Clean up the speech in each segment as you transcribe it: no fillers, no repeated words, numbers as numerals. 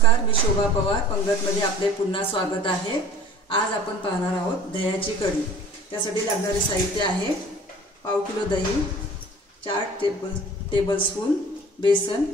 नमस्कार, मी शोभा पवार पंगतमध्ये आपले पुन्हा स्वागत आहे। आज आपण पाहणार आहोत दह्याची कढी। त्यासाठी लागणारे साहित्य आहे पाव किलो दही, 4 टेबलस्पून बेसन,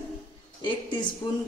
1 टीस्पून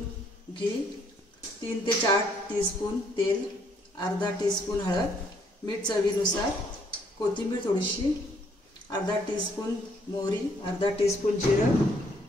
घी, 3 ते 4 टीस्पून तेल, अर्धा टीस्पून हळद, मीठ चवीनुसार, कोथिंबीर थोडीशी, अर्धा टीस्पून मोहरी, अर्धा टीस्पून जिरं,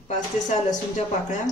5 ते 6 लसूणच्या पाकळ्या,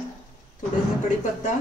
थोडासा कढीपत्ता,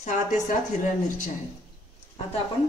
6 ते 7 हिरव्या मिरच्या आहेत। आता आपण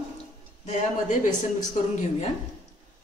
दह्यामध्ये बेसन मिक्स करून घेऊया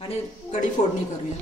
आणि कढी फोडणी करूया।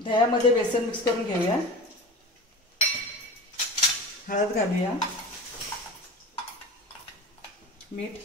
दह्यामध्ये बेसन मिक्स करून घेऊया। हळद घालूया, मीठ,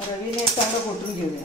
रवीने चांगलं घोटून घेऊया।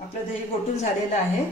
आपलं दही घोटून झालेलं आहे।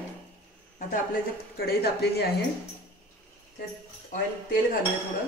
आता आपल्या जे कढई तापलेली आहे त्यात तेल घालूया, थोडं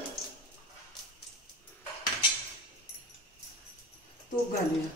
तूप घालूया।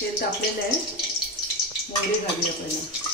तेल तापलेलं आहे, मोहरी घालूया पहिला।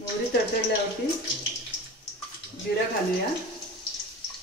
मोहरी तडतडल्यावरती जिरं घालूया,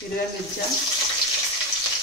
हिरव्या मिरच्या,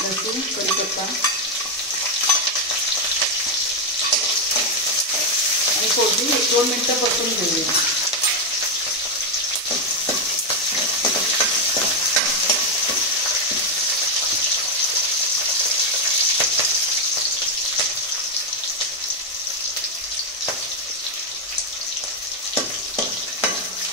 लसूण, कढीपत्ता आणि फोडणी 1-2 मिनिटं परतून घेऊया।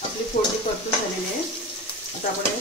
आपली फोडणी परतून झालेली आहे। आता आपण दही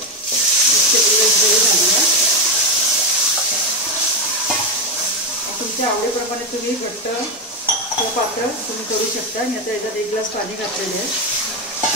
घालूया। तुमच्या आवडीप्रमाणे तुम्ही घट्ट किंवा पातळ तुम्ही करू शकता। मी आता याच्यात 1 ग्लास पाणी घातलेले आहे।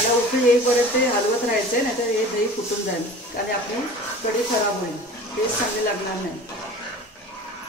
याला उकळी येईपर्यंत हालवत राहायचं आहे, नाहीतर हे दही फुटून जाईल आणि आपली कढी खराब होईल, टेस्ट चांगली लागणार नाही।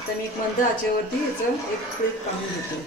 आता मी एक मंद आचेवरती याचं एक उकळी काढून घेते,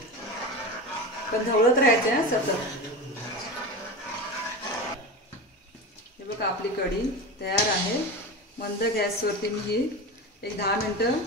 पण ढवळत राहायचं आहे सतत। हे बघा, आपली कढी तयार आहे। मंद गॅसवरती मी ही एक 10 मिनिटं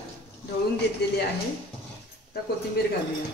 ढवळून घेतलेली आहे। आता कोथिंबीर घालूया।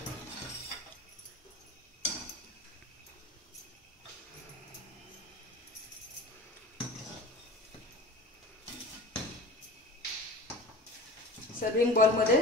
सर्विंग बॉलमध्ये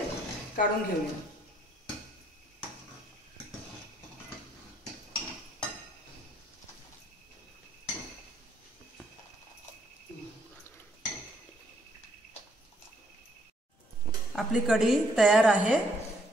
काढून घेऊया। आपली कढी तयार आहे।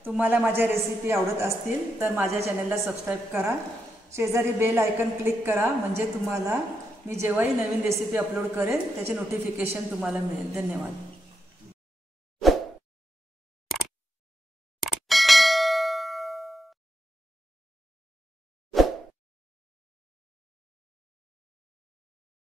तुम्हाला माझ्या रेसिपी आवडत असतील तर माझ्या चॅनलला सबस्क्राईब करा, शेजारी बेल आयकॉन क्लिक करा, म्हणजे तुम्हाला मी जेव्हाही नवीन रेसिपी अपलोड करेन त्याचे नोटिफिकेशन तुम्हाला मिळेल। धन्यवाद।